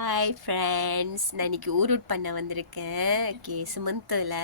Hi friends, நான் இன்னைக்கு ஊருட் பண்ண வந்திருக்கேன். சுமந்தில்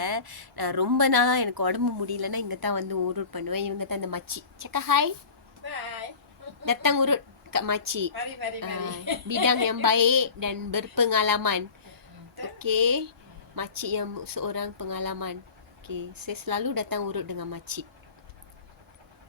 நான் ரொம்ப நாளாக எனக்கு உடம்பு முடியலன்னா இங்கே தான் வந்து ஊருட் பண்ணுவேன். இவங்க தான் இந்த மச்சி cakap hai. Datang urut kat makcik. Bidang yang baik dan berpengalaman. Okey, makcik yang seorang pengalaman. Okey, saya selalu datang urut dengan makcik.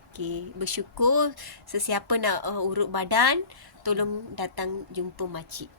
Okey, bersyukur sesiapa nak urut badan, tolong datang jumpa makcik.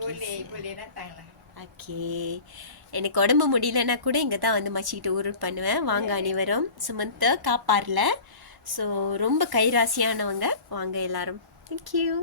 Boleh datang lah. Okay. எனக்கு உடம்பு முடியலன்னா கூட இங்கே தான் வந்து மச்சிக்கிட்டு ஊருட் பண்ணுவேன். வாங்க அனைவரும். சுமந்த காப்பாரில். ஸோ ரொம்ப கைராசியானவங்க. வாங்க எல்லாரும். தேங்க்யூ.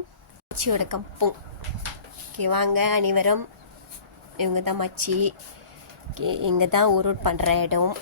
மச்சியோட கம்பம். ஓகே, வாங்க அனைவரும். இவங்க தான் மச்சி. ஓகே, இங்கே தான் ஊருட் பண்ணுற இடம்.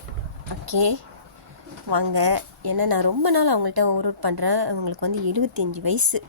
ஓகே, வாங்க. ஏன்னா நான் ரொம்ப நாள் அவங்கள்ட்ட ஊருட் பண்ணுறேன். அவங்களுக்கு வந்து 75 வயசு.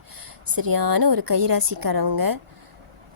சரியான ஒரு கைராசிக்காரவங்க.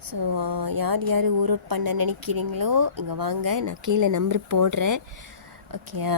ஸோ யார் யார் ஊருட் பண்ண நினைக்கிறீங்களோ இங்கே வாங்க, நான் கீழே நம்பர் போடுறேன். ஓகேயா?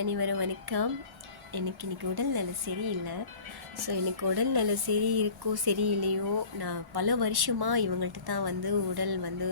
அனைவரும் வணக்கம். எனக்கு இன்றைக்கி உடல்நல சரியில்லை. ஸோ எனக்கு உடல்நல சரி இருக்கோ சரியில்லையோ, நான் பல வருஷமாக இவங்கள்ட்ட தான் வந்து உடல் வந்து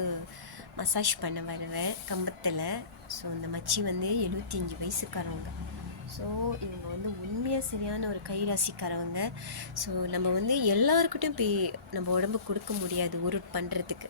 மசாஜ் பண்ண வருவேன் கம்பத்தில். ஸோ அந்த மச்சி வந்து 75 வயசுக்காரவங்க. ஸோ இவங்க வந்து உண்மையாக சரியான ஒரு கைராசிக்காரவங்க. ஸோ நம்ம வந்து எல்லாருக்கிட்டையும் போய் நம்ம உடம்பு கொடுக்க முடியாது ஊருட் பண்ணுறதுக்கு.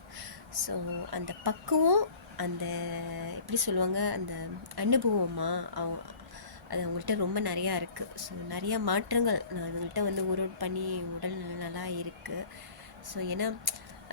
ஸோ அந்த பக்குவம், அந்த எப்படி சொல்லுவாங்க, அந்த அனுபவமாக அது அவங்கள்ட்ட ரொம்ப நிறையா இருக்குது. ஸோ நிறையா மாற்றங்கள் நான் அவங்கள்ட்ட வந்து ஊருட் பண்ணி உடல் நல்லா இருக்குது. ஸோ ஏன்னா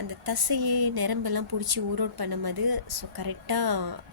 அந்த தசையை நரம்பெல்லாம் பிடிச்சி ஊருட் பண்ணும்போது ஸோ கரெக்டாக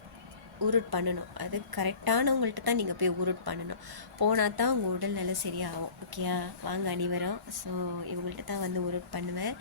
ஊருட் பண்ணணும். அது கரெக்டானவங்கள்ட்ட தான் நீங்கள் போய் ஊருட் பண்ணணும். போனால் தான் உங்கள் உடல் நல்லா சரியாகும். ஓகேயா? வாங்க அனைவரும். ஸோ இவங்கள்ட்ட தான் வந்து ஊருட் பண்ணுவேன்.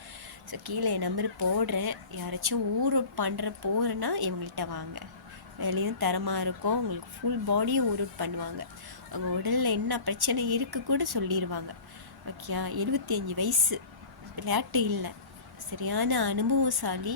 ஸோ கீழே என் நம்பர் போடுறேன். யாராச்சும் ஊருட் பண்ணுற போகிறேன்னா இவங்கள்ட்ட வாங்க. வேலையும் தரமாக இருக்கும். உங்களுக்கு ஃபுல் பாடியும் ஊருட் பண்ணுவாங்க. அவங்க உடலில் என்ன பிரச்சனை இருக்குது கூட சொல்லிடுவாங்க. ஓகேயா? 75 வயசு, விளையாட்டு இல்லை. சரியான அனுபவசாலி,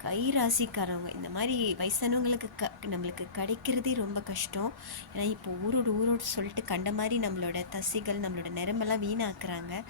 கைராசிக்காரவங்க. இந்த மாதிரி வயசானவங்களுக்கு நம்மளுக்கு கிடைக்கிறதே ரொம்ப கஷ்டம். ஏன்னா இப்போ ஊரோடு சொல்லிட்டு கண்ட மாதிரி நம்மளோட தசைகள், நம்மளோட நரம்பெல்லாம் வீணாக்குறாங்க.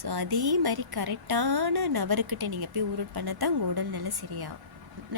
ஸோ அதே மாதிரி கரெக்டான நபருக்கிட்ட நீங்கள் போய் ஊரோட் பண்ணால் தான் உங்கள் உடல் நல்லா சரியாகும்.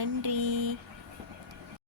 நன்றி.